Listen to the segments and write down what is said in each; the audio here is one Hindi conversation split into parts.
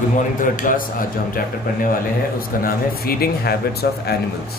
Good morning third class. आज जो हम चैप्टर पढ़ने वाले हैं उसका नाम है फीडिंग हैबिट्स ऑफ एनिमल्स।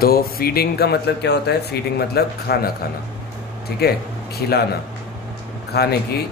तो फीडिंग का मतलब क्या होता है? फीडिंग मतलब खाना खाना, ठीक है, खिलाना, खाने की।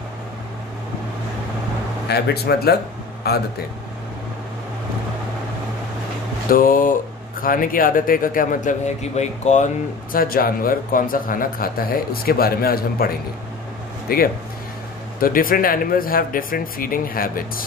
हैबिट्स मतलब आदतें। तो खाने की आदतें का क्या मतलब है कि भाई कौन सा जानवर कौन सा खाना खाता है, उसके बारे में आज हम पढ़ेंगे, ठीक है। तो different animals have different feeding habits.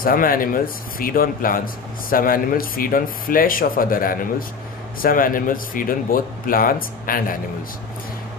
Some animals feed on plants, some animals feed on flesh of other animals, some animals feed on both plants and animals.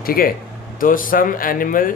ठीक है, तो some animal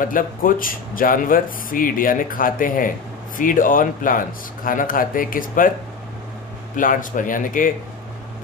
मतलब कुछ जानवर feed यानी खाते हैं, feed on plants, खाना खाते हैं किस पर? प्लांट्स पर, यानी कि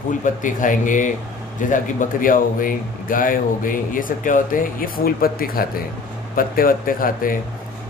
फूल पत्ती खाएंगे, जैसे आपकी बकरियां हो गई, गाय हो गई, ये सब क्या होते हैं? ये फूल पत्ती खाते हैं, पत्ते वत्ते खाते हैं,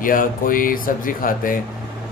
या कोई सब्जी खाते हैं।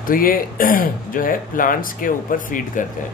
तो ये जो है प्लांट्स के ऊपर फीड करते हैं,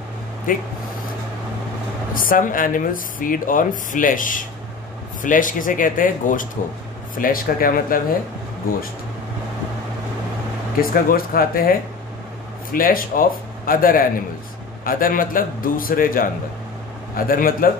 ठीक। Some animals feed on flesh. Flesh किसे कहते हैं? गोश्त को। फ्लैश का क्या मतलब है? गोश्त। किसका गोश्त खाते हैं? Flash of other animals. Other मतलब दूसरे जानवर, अदर मतलब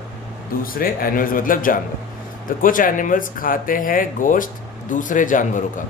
दूसरे, एनिमल्स मतलब जानवर। तो कुछ एनिमल्स खाते हैं गोश्त दूसरे जानवरों का।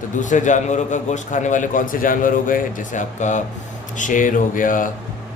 तो दूसरे जानवरों का गोश्त खाने वाले कौन से जानवर हो गए? जैसे आपका शेर हो गया,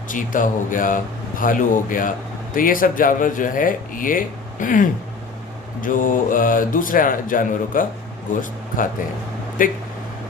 चीता हो गया, भालू हो गया। तो ये सब जानवर जो है ये जो दूसरे जानवरों का गोश्त खाते हैं, ठीक।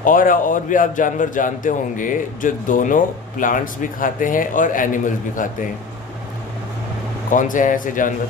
और भी आप जानवर जानते होंगे जो दोनों प्लांट्स भी खाते हैं और एनिमल्स भी खाते हैं। कौन से हैं ऐसे जानवर?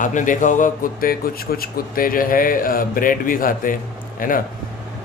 आपने देखा होगा कुत्ते, कुछ कुत्ते जो है ब्रेड भी खाते हैं, है ना।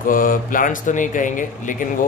प्लांट्स तो नहीं कहेंगे, लेकिन वो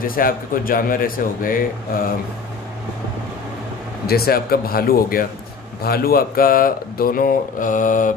जैसे आपके कुछ जानवर ऐसे हो गए, जैसे आपका भालू हो गया। भालू आपका दोनों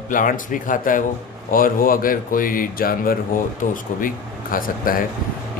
प्लांट्स भी खाता है वो, और वो अगर कोई जानवर हो तो उसको भी खा सकता है,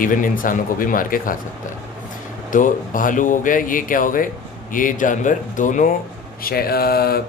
इवन इंसानों को भी मार के खा सकता है। तो भालू हो गया, ये क्या हो गए? ये जानवर दोनों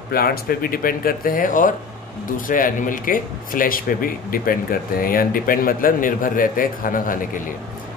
प्लांट्स पे भी डिपेंड करते हैं और दूसरे एनिमल के फ्लैश पे भी डिपेंड करते हैं। यानी डिपेंड मतलब निर्भर रहते हैं खाना खाने के लिए।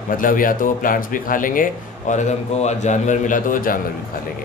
मतलब या तो वो प्लांट्स भी खा लेंगे, और अगर हमको जानवर मिला तो वो जानवर भी खा लेंगे।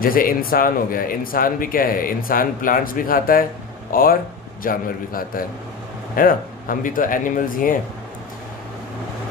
जैसे इंसान हो गया, इंसान भी क्या है? इंसान प्लांट्स भी खाता है और जानवर भी खाता है ना। हम भी तो एनिमल्स ही हैं।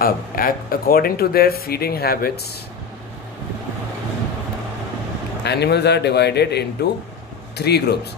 अब according to their feeding habits, animals are divided into 3 groups.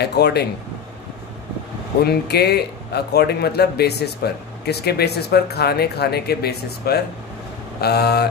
According, उनके अकॉर्डिंग मतलब बेसिस पर। किसके बेसिस पर? खाने के बेसिस पर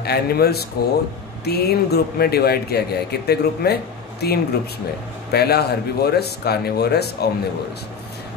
एनिमल्स को 3 ग्रुप में डिवाइड किया गया है। कितने ग्रुप में? 3 ग्रुप्स में। पहला हर्बीवोरस, कार्निवोरस, ओमनिवोरस।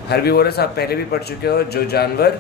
हर्बीवोरस आप पहले भी पढ़ चुके हो। जो जानवर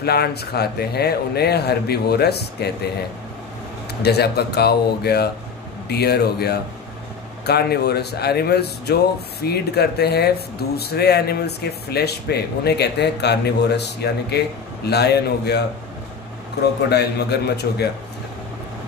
प्लांट्स खाते हैं उन्हें हर्बीवोरस कहते हैं। जैसे आपका काऊ हो गया, डियर हो गया। कार्निवोरस एनिमल्स जो फीड करते हैं दूसरे एनिमल्स के फ्लैश पे, उन्हें कहते हैं कार्निवोरस। यानी कि लायन हो गया, क्रोकोडाइल, मगरमच्छ हो गया।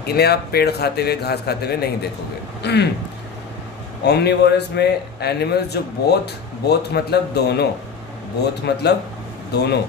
इन्हें आप पेड़ खाते हुए, घास खाते हुए नहीं देखोगे। ओमनिवोरस में एनिमल्स जो बोथ मतलब दोनों, बोथ मतलब दोनों,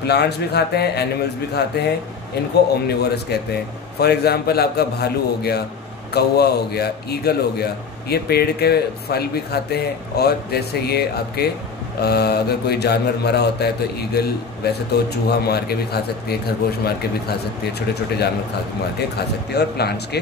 प्लांट्स भी खाते हैं एनिमल्स भी खाते हैं, इनको ओमनिवोरस कहते हैं। फॉर एग्जांपल आपका भालू हो गया, कौवा हो गया, ईगल हो गया। ये पेड़ के फल भी खाते हैं, और जैसे ये आपके अगर कोई जानवर मरा होता है तो ईगल वैसे तो चूहा मार के भी खा सकती है, खरगोश मार के भी खा सकती है, छोटे छोटे जानवर मार के खा सकती है, और प्लांट्स के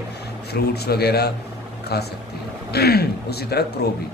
फ्रूट्स वगैरह खा सकती है। उसी तरह क्रो भी।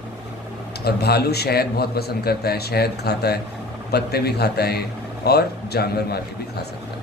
और भालू शहद बहुत पसंद करता है, शहद खाता है, पत्ते भी खाता है, और जानवर मार के भी खा सकता है।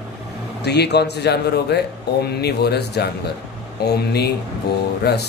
तो ये कौन से जानवर हो गए? ओमनिवोरस जानवर। ओमनिवोरस।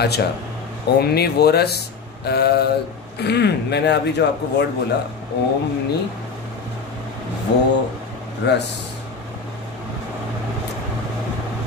अच्छा, ओमनिवोरस मैंने अभी जो आपको वर्ड बोला ओमनिवोरस,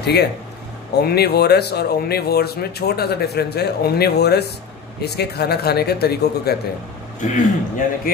ठीक है। ओमनिवोरस और ओमनिवोर्स में छोटा सा डिफरेंस है। ओमनिवोरस इसके खाना खाने के तरीकों को कहते हैं। यानी कि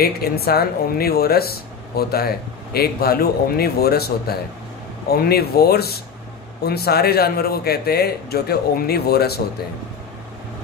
एक इंसान ओमनिवोरस होता है, एक भालू ओमनिवोरस होता है। ओमनिवोर्स उन सारे जानवरों को कहते हैं जो कि ओमनिवोरस होते हैं।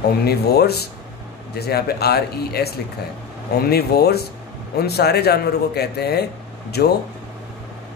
ओमनिवोर्स, जैसे यहाँ पे RES लिखा है। ओमनिवोर्स उन सारे जानवरों को कहते हैं जो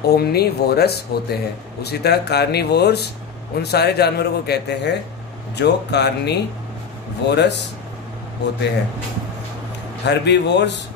ओमनीवोरस होते हैं। उसी तरह कार्निवोर्स उन सारे जानवरों को कहते हैं जो कार्निवोरस होते हैं। हर्बीवोर्स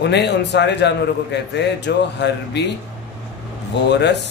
उन्हें उन सारे जानवरों को कहते हैं जो हर्बीवोरस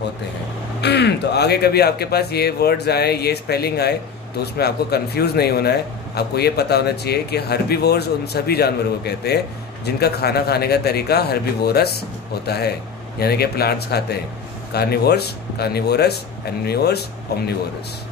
होते हैं। तो आगे कभी आपके पास ये वर्ड्स आए, ये स्पेलिंग आए, तो उसमें आपको कंफ्यूज नहीं होना है। आपको ये पता होना चाहिए कि हर्बीवोर्स उन सभी जानवरों को कहते हैं जिनका खाना खाने का तरीका हर्बीवोरस होता है, यानी कि प्लांट्स खाते हैं। Carnivores, carnivorous, omnivores, omnivorous.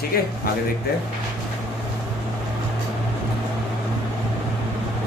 ठीक है, आगे देखते हैं।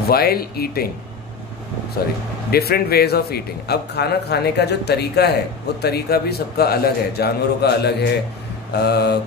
While eating, sorry, different ways of eating. अब खाना खाने का जो तरीका है वो तरीका भी सबका अलग है। जानवरों का अलग है,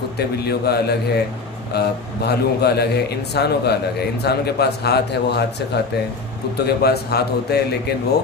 कुत्ते बिल्लियों का अलग है, भालुओं का अलग है, इंसानों का अलग है। इंसानों के पास हाथ है, वो हाथ से खाते हैं। कुत्तों के पास हाथ होते हैं लेकिन वो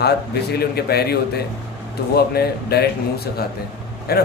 हाथ बेसिकली उनके पैर ही होते हैं, तो वो अपने डायरेक्ट मुंह से खाते हैं, है ना।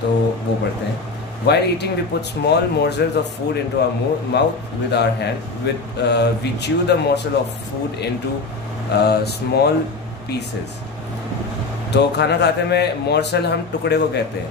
तो वो पढ़ते हैं। While eating, we put small morsels of food into our mouth with our hand. We chew the morsel of food into small pieces. तो खाना खाते में मोर्सल हम टुकड़े को कहते हैं,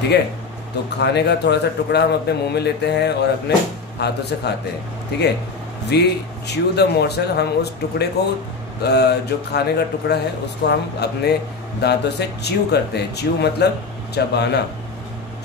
ठीक है। तो खाने का थोड़ा सा टुकड़ा हम अपने मुंह में लेते हैं और अपने हाथों से खाते हैं, ठीक है। We chew the morsel, हम उस टुकड़े को जो खाने का टुकड़ा है उसको हम अपने दांतों से च्यू करते हैं। च्यू मतलब चबाना,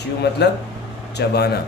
च्यू मतलब चबाना,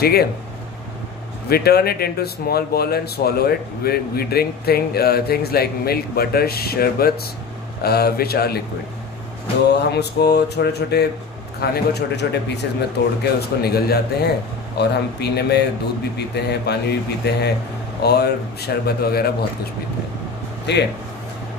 ठीक है। We turn it into small ball and swallow it. We drink things like milk, butter, sherbets, which are liquid. तो हम उसको छोटे छोटे खाने को छोटे छोटे पीसेस में तोड़ के उसको निगल जाते हैं, और हम पीने में दूध भी पीते हैं, पानी भी पीते हैं, और शरबत वगैरह बहुत कुछ पीते हैं, ठीक है।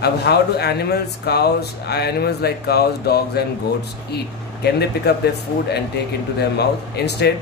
अब how do animals like cows, dogs and goats eat? Can they pick up their food and take into their mouth? Instead,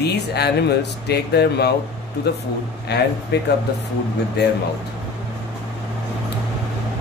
these animals take their mouth to the food and pick up the food with their mouth.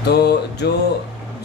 तो जो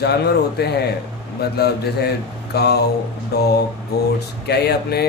जानवर होते हैं, मतलब जैसे काउ, डॉग, गोट्स, क्या ये अपने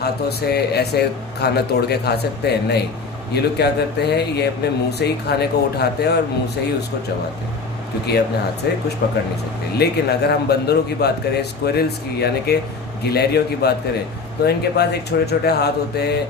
हाथों से ऐसे खाना तोड़ के खा सकते हैं? नहीं। ये लोग क्या करते हैं, ये अपने मुंह से ही खाने को उठाते हैं और मुंह से ही उसको चबाते हैं, क्योंकि ये अपने हाथ से कुछ पकड़ नहीं सकते। लेकिन अगर हम बंदरों की बात करें, स्क्विरल्स की, यानी कि गिलहरियों की बात करें, तो इनके पास एक छोटे छोटे हाथ होते हैं।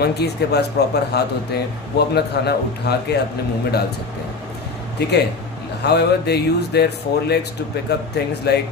मंकीज के पास प्रॉपर हाथ होते हैं, वो अपना खाना उठा के अपने मुंह में डाल सकते हैं, ठीक है। However, they use their forelegs to pick up things like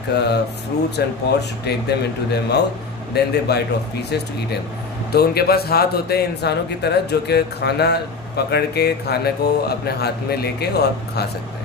fruits and pods to take them into their mouth. Then they bite off pieces to eat them. तो उनके पास हाथ होते हैं इंसानों की तरह, जो कि खाना पकड़ के खाने को अपने हाथ में लेके और खा सकते हैं।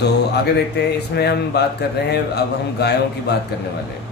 तो आगे देखते हैं। इसमें हम बात कर रहे हैं, अब हम गायों की बात करने वाले हैं।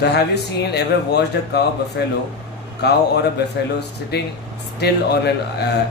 तो have you seen ever watched a cow or a buffalo sitting still on an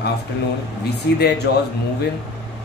afternoon? We see their jaws moving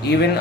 even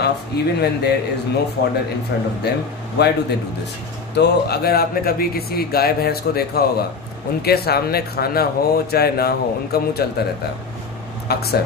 when there is no fodder in front of them. Why do they do this? तो अगर आपने कभी किसी गाय भैंस को देखा होगा, उनके सामने खाना हो चाहे ना हो, उनका मुंह चलता रहता है। अक्सर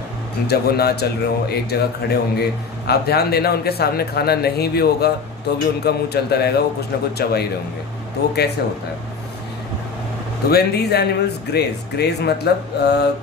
जब वो ना चल रहे हो, एक जगह खड़े होंगे, आप ध्यान देना, उनके सामने खाना नहीं भी होगा तो भी उनका मुंह चलता रहेगा, वो कुछ ना कुछ चबा ही रहे होंगे। तो वो कैसे होता है? तो when these animals graze मतलब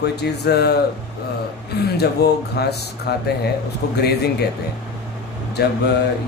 कोई चीज़ जब वो घास खाते हैं उसको ग्रेजिंग कहते हैं। जब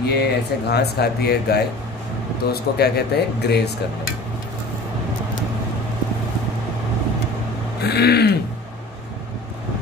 ये ऐसे घास खाती है गाय, तो उसको क्या कहते हैं? ग्रेज करना।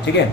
ठीक है।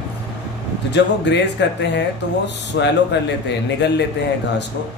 तो जब वो ग्रेज करते हैं तो वो स्वैलो कर लेते हैं, निगल लेते हैं घास को,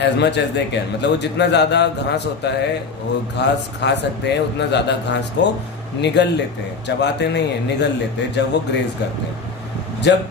as much as they can. मतलब वो जितना ज़्यादा घास होता है, वो घास खा सकते हैं, उतना ज़्यादा घास को निगल लेते हैं, चबाते नहीं है, निगल लेते हैं जब वो ग्रेज करते हैं। जब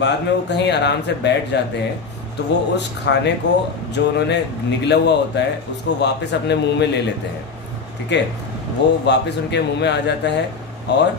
बाद में वो कहीं आराम से बैठ जाते हैं तो वो उस खाने को जो उन्होंने निगला हुआ होता है उसको वापस अपने मुंह में ले लेते हैं, ठीक है। वो वापस उनके मुंह में आ जाता है और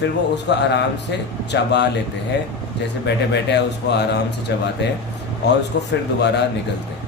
फिर वो उसको आराम से चबा लेते हैं, जैसे बैठे बैठे उसको आराम से चबाते हैं और उसको फिर दोबारा निगलते हैं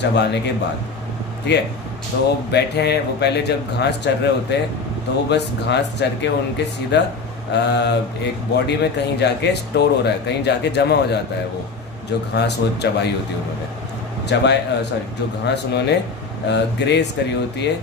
चबाने के बाद, ठीक है। तो वो बैठे हैं, वो पहले जब घास चर रहे होते हैं तो वो बस घास चर के उनके सीधा एक बॉडी में कहीं जाके स्टोर हो रहा है, कहीं जाके जमा हो जाता है वो जो घास वो चबाई होती है उन्होंने, जो घास उन्होंने ग्रेज करी होती है,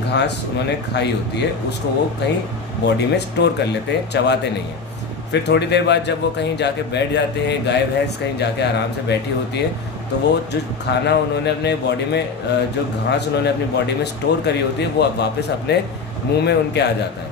घास उन्होंने खाई होती है, उसको वो कहीं बॉडी में स्टोर कर लेते हैं, चबाते नहीं हैं। फिर थोड़ी देर बाद जब वो कहीं जाके बैठ जाते हैं, गाय भैंस कहीं जाके आराम से बैठी होती है, तो वो जो खाना उन्होंने अपने बॉडी में, जो घास उन्होंने अपनी बॉडी में स्टोर करी होती है, वो अब वापस अपने मुंह में उनके आ जाता है।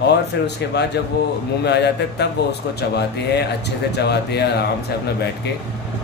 और फिर उसके बाद जब वो मुंह में आ जाता है तब वो उसको चबाती है, अच्छे से चबाती है, आराम से अपना बैठ के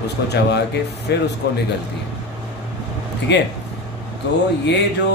उसको चबा के फिर उसको निगलती है। ठीक है, तो ये जो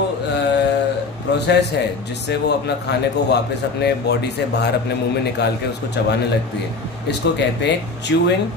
प्रोसेस है जिससे वो अपना खाने को वापस अपने बॉडी से बाहर अपने मुंह में निकाल के उसको चबाने लगती है, इसको कहते हैं च्यूइंग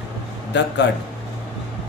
द कड।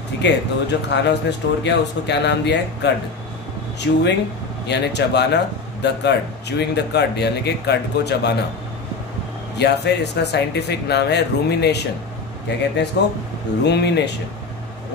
ठीक है, तो जो खाना उसने स्टोर किया उसको क्या नाम दिया है? कड। च्यूइंग यानी चबाना, द कड, च्यूइंग द कड यानी कि कड को चबाना, या फिर इसका साइंटिफिक नाम है रूमिनेशन। क्या कहते हैं इसको? Rumination.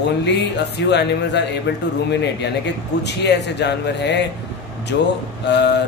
Only a few animals are able to ruminate, यानी कि कुछ ही ऐसे जानवर हैं जो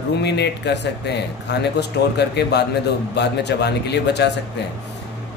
रूमिनेट कर सकते हैं, खाने को स्टोर करके बाद में चबाने के लिए बचा सकते हैं।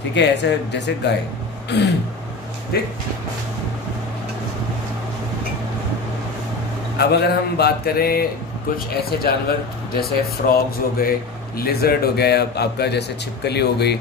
ठीक है, ऐसे जैसे गाय। ठीक, अब अगर हम बात करें कुछ ऐसे जानवर जैसे फ्रॉग्स हो गए, लिजर्ड हो गया, आपका जैसे छिपकली हो गई,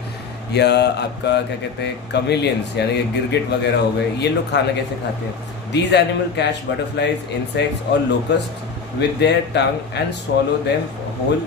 या आपका क्या कहते हैं कमिलियंस यानी कि गिरगिट वगैरह हो गए, ये लोग खाना कैसे खाते हैं? These animal catch butterflies, insects और locust with their tongue and swallow them whole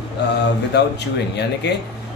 without chewing. यानी कि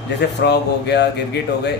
जैसे फ्रॉग हो गया, गिरगिट हो गए,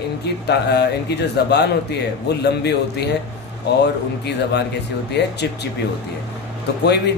इनकी जो ज़बान होती है वो लंबी होती है और उनकी ज़बान कैसी होती है? चिपचिपी होती है। तो कोई भी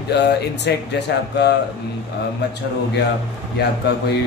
इंसेक्ट जैसे आपका मच्छर हो गया, या आपका कोई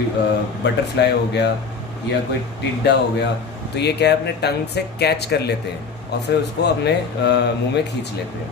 बटरफ्लाई हो गया, या कोई टिड्डा हो गया, तो ये क्या है, अपने टंग से कैच कर लेते हैं और फिर उसको अपने मुंह में खींच लेते हैं।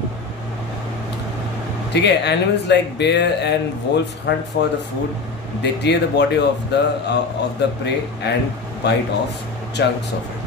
ठीक है, animals like bear and wolf hunt for the food, they tear the body of the prey and bite off chunks of it.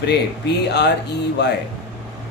Prey, PREY,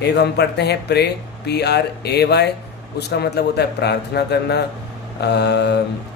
एक हम पढ़ते हैं प्रे, PRAY, उसका मतलब होता है प्रार्थना करना,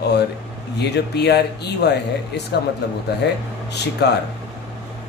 और ये जो PREY है इसका मतलब होता है शिकार।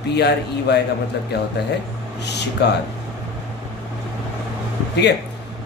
PREY का मतलब क्या होता है? शिकार। ठीक है,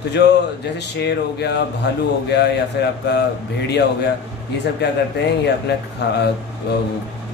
तो जो जैसे शेर हो गया, भालू हो गया, या फिर आपका भेड़िया हो गया, ये सब क्या करते हैं? ये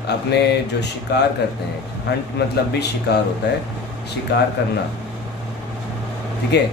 अपने जो शिकार करते हैं, हंट मतलब भी शिकार होता है, शिकार करना। ठीक है,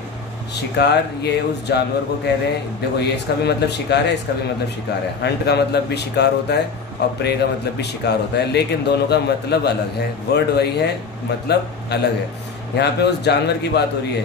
शिकार ये उस जानवर को कह रहे हैं। देखो, ये इसका भी मतलब शिकार है, इसका भी मतलब शिकार है। हंट का मतलब भी शिकार होता है और प्रे का मतलब भी शिकार होता है, लेकिन दोनों का मतलब अलग है, वर्ड वही है, मतलब अलग है। यहाँ पे उस जानवर की बात हो रही है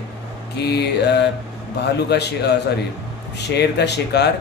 कि भालू का शेर का शिकार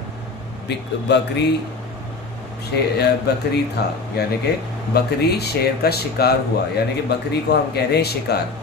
बकरी था, यानी कि बकरी शेर का शिकार हुआ, यानी कि बकरी को हम कह रहे हैं शिकार।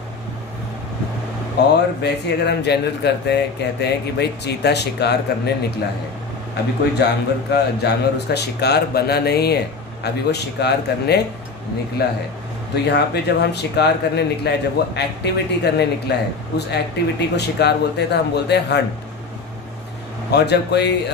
और वैसे अगर हम जनरल कहते हैं कि भाई चीता शिकार करने निकला है, अभी कोई जानवर उसका शिकार बना नहीं है, अभी वो शिकार करने निकला है। तो यहाँ पे जब हम शिकार करने निकला है, जब वो एक्टिविटी करने निकला है, उस एक्टिविटी को शिकार बोलते हैं, तो हम बोलते हैं हंट। और जब कोई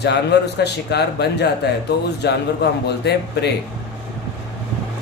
जानवर उसका शिकार बन जाता है तो उस जानवर को हम बोलते हैं प्रे।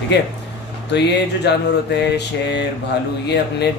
ठीक है, तो ये जो जानवर होते हैं, शेर, भालू, ये अपने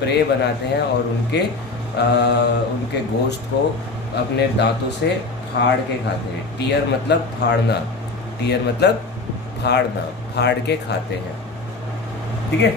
प्रे बनाते हैं और उनके गोश्त को अपने दांतों से फाड़ के खाते हैं। टीयर मतलब फाड़ना, टीयर मतलब फाड़ना, फाड़ के खाते हैं। ठीक है,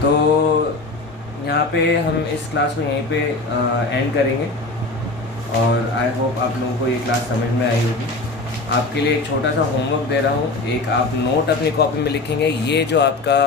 तो यहाँ पे हम इस क्लास को यहीं पे एंड करेंगे, और आई होप आप लोगों को ये क्लास समझ में आई होगी। आपके लिए एक छोटा सा होमवर्क दे रहा हूँ, एक आप नोट अपनी कॉपी में लिखेंगे। ये जो आपका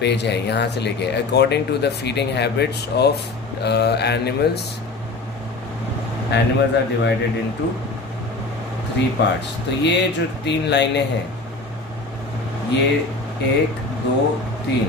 पेज है, यहाँ से लेके according to the feeding habits of animals are divided into 3 parts. तो ये जो 3 लाइनें हैं, ये 1, 2, 3,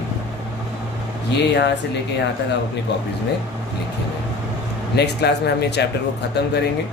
ये यहाँ से लेके यहाँ तक आप अपनी कॉपीज में लिखेंगे। नेक्स्ट क्लास में हम ये चैप्टर को ख़त्म करेंगे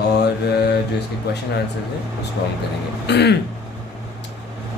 और जो इसके क्वेश्चन आंसर्स हैं उसको हम करेंगे।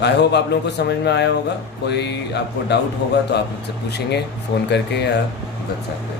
आई होप आप लोगों को समझ में आया होगा। कोई आपको डाउट होगा तो आप मुझसे पूछेंगे फ़ोन करके या व्हाट्सएप पे।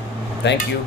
Thank you.